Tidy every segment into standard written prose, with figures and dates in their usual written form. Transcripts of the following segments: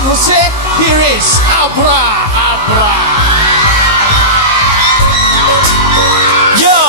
San Jose, here is Abra. Abra. Yo!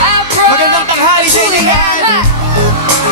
Abra. Magandang tanghali sa inyo lahat.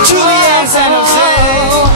Julian San Jose.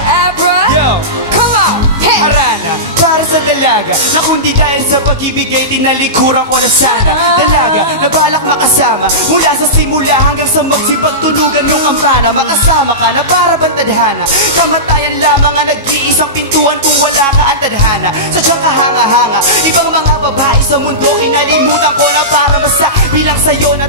Abra. Yo! Come on. Hey. Arana, para sa dalaga na kundi dahil sa pag-ibig ay tinalikuran ko na sana. Dalaga, na balak makasama mula sa simula hanggang sa magsipagtulugan yung amprana. Makasama ka na para bang tadhana, kamatayan lamang ang nag-iisang pintuan kung wala ka at tadhana. Sadyang kahanga-hanga, ibang mga babae sa mundo inalimutan ko na para basta bilang sa'yo na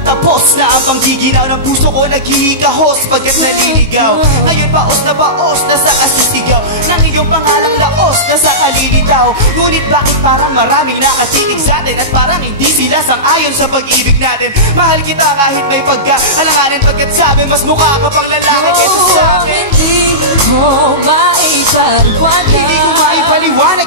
tapos na ang panggiginaw ng puso ko naghihikahos pagkat naliligaw. Ngayon baos na sa kasisigaw ng iyong pangalang laos na sa kalilitaw. Ngunit bakit parang maraming nakatitig sa atin at parang hindi sila sang-ayon sa pag-ibig natin. Mahal kita kahit may pagka-alanganin pagkat sabi mas mukha ka pang lalaki kaysa sa akin. Hindi ko maipaliwanag, Hindi ko maipaliwanag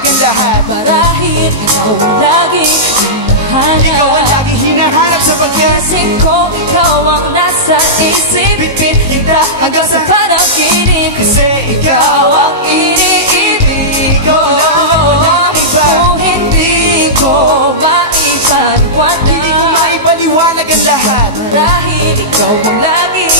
ang lahat. marahil ikaw ang laging hinahanap. Ikaw ang laging hinahanap sapagkat Isip ko, ikaw ang nasa isip. bitbit kita hanggang sa panaginip. kasi ikaw ang iniibig ko. Walang iba. Kung hindi ko maipaliwanag, Hindi ko maipaliwanag ang lahat. marahil ikaw ang laging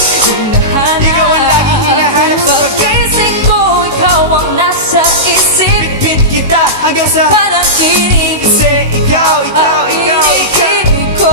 hinahanap. Ikaw ang laging hinahanap Pag-isip ko, ikaw ang nasa isip. Bitbit kita hanggang sa Panaginip kasi ikaw. iniibig ko.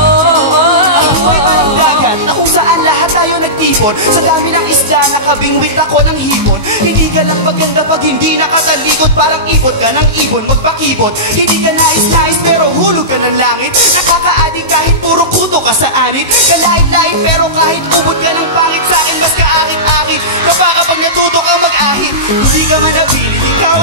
Ako'y parang dagat na kung saan lahat tayo nagtipon. Sa dami ng isla nakabingwit ako ng hipon. Hindi ka lang maganda pag hindi nakatalikod. Parang ipot ka ng ibon magpakipot. Hindi ka nais-nais pero hulog ka ng langit. Nakakaadik kahit puro kuto ka sa anit. Kalait-lait pero kahit ubod ka ng pangit sa akin mas kaakit-akit. Kapag natuto ka mag-ahit, hindi ka man nabilin. Ikaw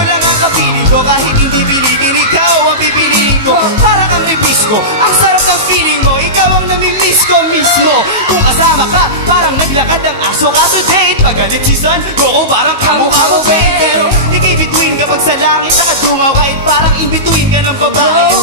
lang ang kapiling ko kahit hindi pilitin. Ikaw ang pipiliin ko para kang ibisco. Ang sarap ng feeling mo, ikaw ang namimiss ko mismo. Kung kasama ka, parang naglakad ng aso. Kaso date, pagalit si San Goku, parang kamukha mo babe. Pero ikay-between kapag sa langit nakatungaw kahit parang in-between ka ng babae.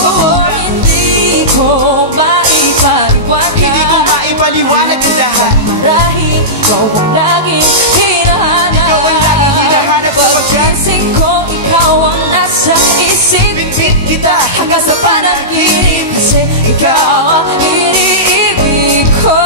Hindi ko maipaliwanag, Hindi ko maipaliwanag ang lahat. marahil ikaw ang laging hinahanap. Ikaw ang laging hinahanap sapagkat Pag-isip ko, ikaw ang nasa isip. bitbit kita Hanggang sa panaginip kasi ikaw ang iniibig ko.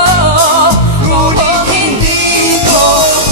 Ngunit hindi ko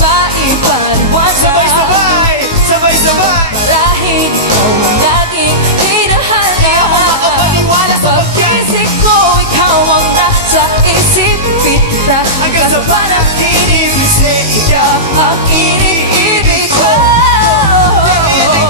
maipaliwanag, sabay-sabay, sabay-sabay. marahil ikaw ang laging hinahanap. Di ako makapaniwala sapagkat Pag-isip ko, ikaw ang nasa isip. Kita hanggang sa panaginip kasi ikaw ang iniibig ko.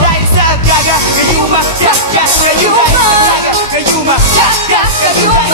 dahil sa agaga, kayuma, kaka, kayuma, agaga, kayuma, kaka, kayuma,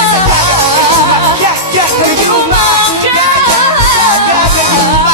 agaga, kayuma, kaka, kayuma,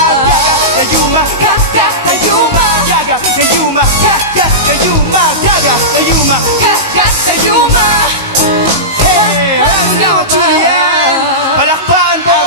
kayuma, kaka, kayuma, agaga, kayuma, kaka, kayuma, agaga, kayuma, kaka, kayuma. Hey, let's go, Julian! Palakpakan po!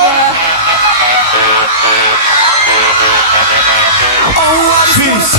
Peace.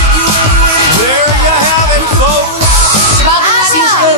There you have it, folks.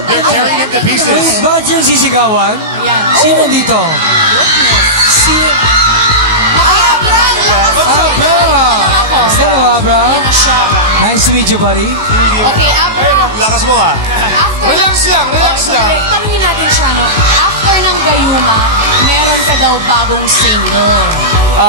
They're tearing it to pieces. Bakit yung sisigawan? Sino dito? Abra! Hello, Abra. Nice to meet you, buddy. Okay, Abra. Lakas mo ah. Relax lang, relax lang. Tanungin natin siya, no? After ng Gayuma, meron ka daw bagong single.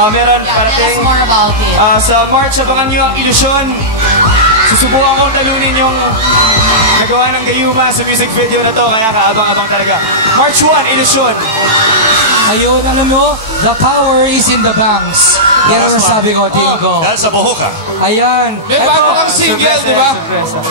Meron Yeah, tell us parating. more about it. Sa March, abangan nyo ang ilusyon. Susubukan kong talunin yung nagawa ng Gayuma sa music video na to. Kaya kaabang-abang talaga. March 1, ilusyon. Ayun, alam mo, the power is in the banks. Yan ang sabi ko, Tingo. Dahil sa buho ka. Ayan. May bago kang single, di ba?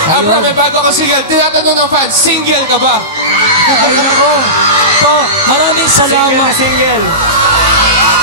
Abra, may Ayun. bago kang single. Tinatanong ng fans, single ka ba? Ay, nako. Ito, maraming salamat. Single.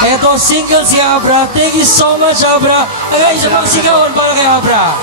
Eto, single si Abra. Thank you so much, Abra. Ay, isa pang sigawan para kay Abra.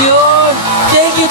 Yun. Thank you.